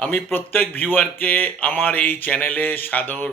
আমি প্রত্যেক ভিউয়ারকে আমার এই চ্যানেলে সাদর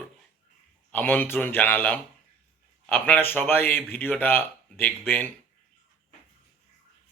আমন্ত্রণ জানালাম। আপনারা সবাই এই ভিডিওটা দেখবেন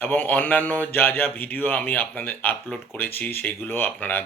এবং অন্যান্য যা যা ভিডিও আমি আপনাদের আপলোড করেছি সেগুলো আপনারা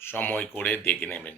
সময় করে দেখে নেবেন।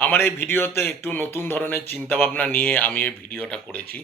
আমার এই ভিডিওতে একটু নতুন ধরনের চিন্তাভাবনা নিয়ে আমি এই ভিডিওটা করেছি।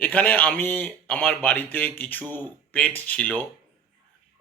এখানে আমি আমার বাড়িতে কিছু পেট ছিল।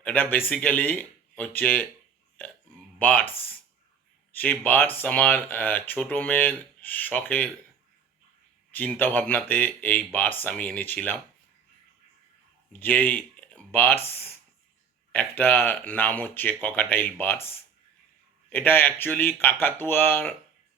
এটা বেসিক্যালি হচ্ছে বার্ডস। সেই বার্ডস আমার ছোট মেয়ের শখের চিন্তাভাবনাতে এই বার্ডস আমি এনেছিলাম। যেই বার্ডস একটা নাম হচ্ছে ককাটাইল বার্ডস। এটা অ্যাকচুয়ালি কাকাতুয়ার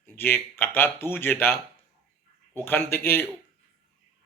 যে কাকাতু যেটা ওখান থেকে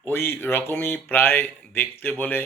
ওই রকমই প্রায় দেখতে বলে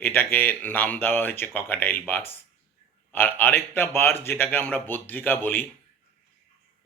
এটাকে নাম দেওয়া হয়েছে ককাটাইল বার্ডস। আর আরেকটা বার্ড যেটাকে আমরা বদ্রিকা বলি,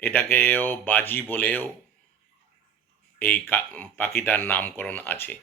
এটাকেও বাজি বলেও এই পাখিটার নামকরণ আছে।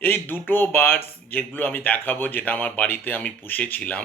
এই দুটো বার্ডস যেগুলো আমি দেখাবো, যেটা আমার বাড়িতে আমি পুষেছিলাম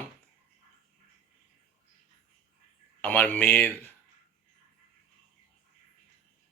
আমার মেয়ের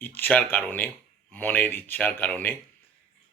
ইচ্ছার কারণে, মনের ইচ্ছার কারণে।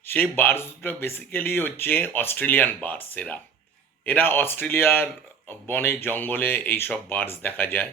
সেই বার্ডস দুটো বেসিক্যালি হচ্ছে অস্ট্রেলিয়ান বার্ডস। এরা এরা অস্ট্রেলিয়ার বনে জঙ্গলে এইসব বার্ডস দেখা যায়।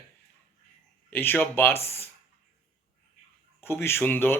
এইসব বার্ডস খুবই সুন্দর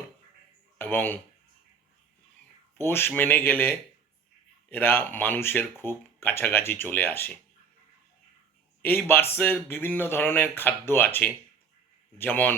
এবং পোষ মেনে গেলে এরা মানুষের খুব কাছাকাছি চলে আসে। এই বার্ডসের বিভিন্ন ধরনের খাদ্য আছে, যেমন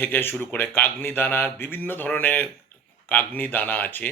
থেকে শুরু করে কাগনি দানার বিভিন্ন ধরনের কাগনি দানা আছে,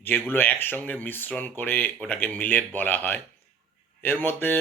যেগুলো একসঙ্গে মিশ্রণ করে ওটাকে মিলেট বলা হয়। এর মধ্যে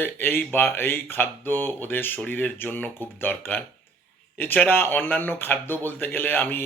এই খাদ্য ওদের শরীরের জন্য খুব দরকার। এছাড়া অন্যান্য খাদ্য বলতে গেলে আমি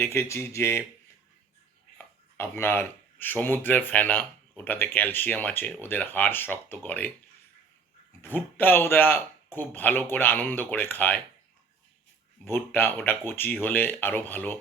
দেখেছি যে আপনার সমুদ্রের ফেনা, ওটাতে ক্যালসিয়াম আছে, ওদের হাড় শক্ত করে। ভুট্টা ওরা খুব ভালো করে আনন্দ করে খায়। ভুট্টা ওটা কচি হলে আরও ভালো।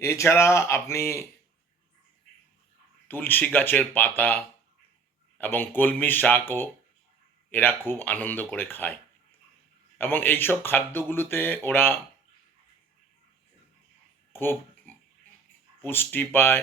এছাড়া আপনি তুলসী গাছের পাতা এবং কলমি শাকও এরা খুব আনন্দ করে খায়। এবং এইসব খাদ্যগুলোতে ওরা খুব পুষ্টি পায়,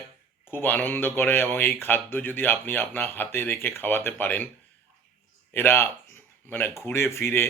খুব আনন্দ করে। এবং এই খাদ্য যদি আপনি আপনার হাতে রেখে খাওয়াতে পারেন, এরা মানে ঘুরে ফিরে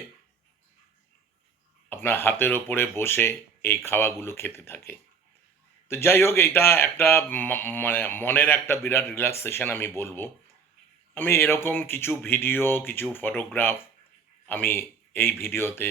আপনার হাতের ওপরে বসে এই খাওয়াগুলো খেতে থাকে। তো যাই হোক, এটা একটা মানে মনের একটা বিরাট রিল্যাক্সেশন আমি বলবো। আমি এরকম কিছু ভিডিও, কিছু ফটোগ্রাফ আমি এই ভিডিওতে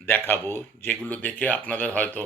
দেখাবো, যেগুলো দেখে আপনাদের হয়তো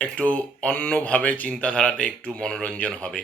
একটু অন্যভাবে চিন্তাধারাটা একটু মনোরঞ্জন হবে।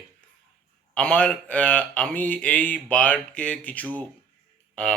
আমি এই বার্ডকে কিছু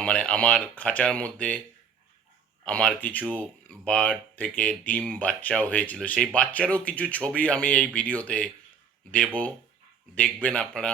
মানে আমার খাঁচার মধ্যে আমার কিছু বার্ড থেকে ডিম বাচ্চাও হয়েছিল। সেই বাচ্চারও কিছু ছবি আমি এই ভিডিওতে দেব। দেখবেন আপনারা।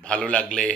ভালো লাগলে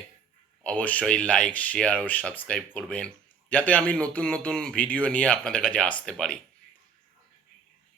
অবশ্যই লাইক, শেয়ার ও সাবস্ক্রাইব করবেন, যাতে আমি নতুন নতুন ভিডিও নিয়ে আপনাদের কাছে আসতে পারি।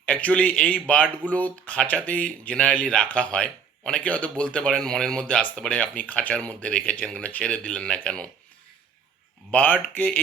অ্যাকচুয়ালি এই বার্ডগুলো খাঁচাতেই জেনারেলি রাখা হয়। অনেকে হয়তো বলতে পারেন, মনের মধ্যে আসতে পারে, আপনি খাঁচার মধ্যে রেখেছেন কেন, ছেড়ে দিলেন না কেন?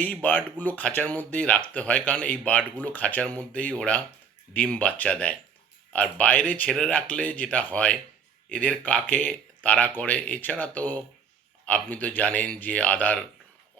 এই বার্ডগুলো খাঁচার মধ্যেই রাখতে হয়, কারণ এই বার্ডগুলো খাঁচার মধ্যেই ওরা ডিম বাচ্চা দেয়। আর বাইরে ছেড়ে রাখলে যেটা হয়, এদের কাকে তাড়া করে। এছাড়া তো আপনি তো জানেন যে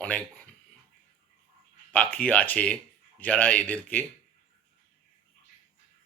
অনেক পাখি আছে যারা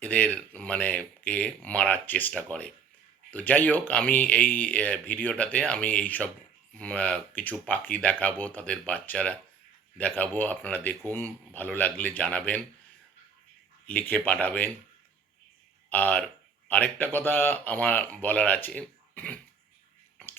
এদের মানে কে মারার চেষ্টা করে। তো যাই হোক, আমি এই ভিডিওটাতে আমি এইসব কিছু পাখি দেখাবো, তাদের বাচ্চারা দেখাবো। আপনারা দেখুন, ভালো লাগলে জানাবেন, লিখে পাঠাবেন। আর আরেকটা কথা আমার বলার আছে,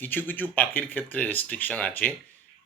কিছু কিছু পাখির ক্ষেত্রে রেস্ট্রিকশন আছে,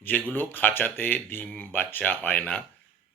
যেগুলো খাঁচাতে ডিম বাচ্চা হয় না।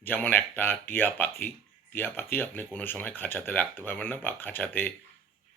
যেমন একটা টিয়া পাখি। টিয়া পাখি আপনি কোনো সময় খাঁচাতে রাখতে পারবেন না, বা খাঁচাতে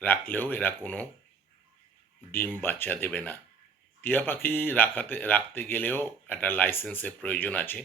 রাখলেও এরা কোনো ডিম বাচ্চা দেবে না। টিয়া পাখি রাখতে গেলেও একটা লাইসেন্সের প্রয়োজন আছে।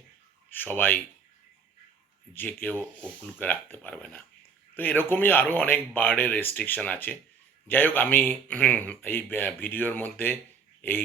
সবাই যে কেউ ওগুলোকে রাখতে পারবে না। তো এরকমই আরও অনেক বার্ডের রেস্ট্রিকশন আছে। যাই হোক, আমি এই ভিডিওর মধ্যে এই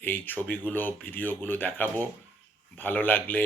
এই ছবিগুলো, ভিডিওগুলো দেখাবো। ভালো লাগলে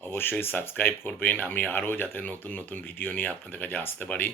অবশ্যই সাবস্ক্রাইব করবেন, আমি আরও যাতে নতুন নতুন ভিডিও নিয়ে আপনাদের কাছে আসতে পারি।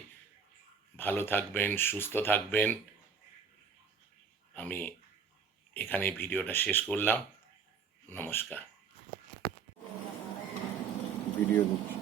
ভালো থাকবেন, সুস্থ থাকবেন। আমি এখানে ভিডিওটা শেষ করলাম। নমস্কার। ভিডিও দিচ্ছি।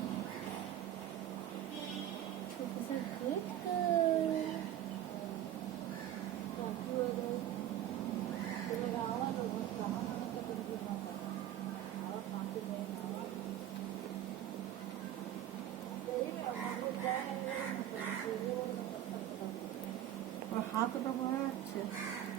হাতটা বোঝা যাচ্ছে।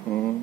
হুম।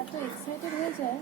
এত এক্সাইটেড হয়ে যায়।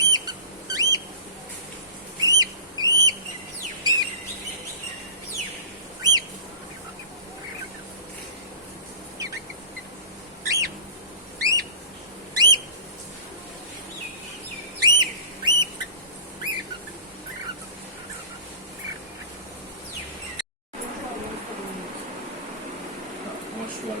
আমার শোয়ার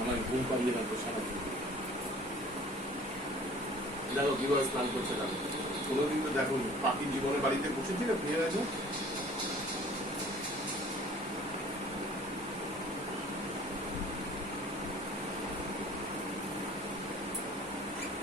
আমার ঘুম পাড়িয়ে রাখবো সারাদিন। দেখো কিভাবে স্নান করছে দেখো, কোনোদিন তো দেখো পাখির জীবনে বাড়িতে বসেছিল ফিরে গেছে।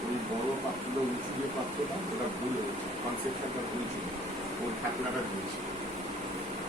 ওই বড় পাত্রটা উঁচু যে পাত্রটা ওটা ভুল হয়েছে, কনসেপ্টটা ভুল ছিল, ওর ঢাকনাটা দিয়েছে।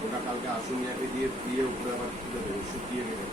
ওটা কালকে আসুমিয়াকে দিয়ে উপরে আবার তুলে দেবো, শুকিয়ে গেলে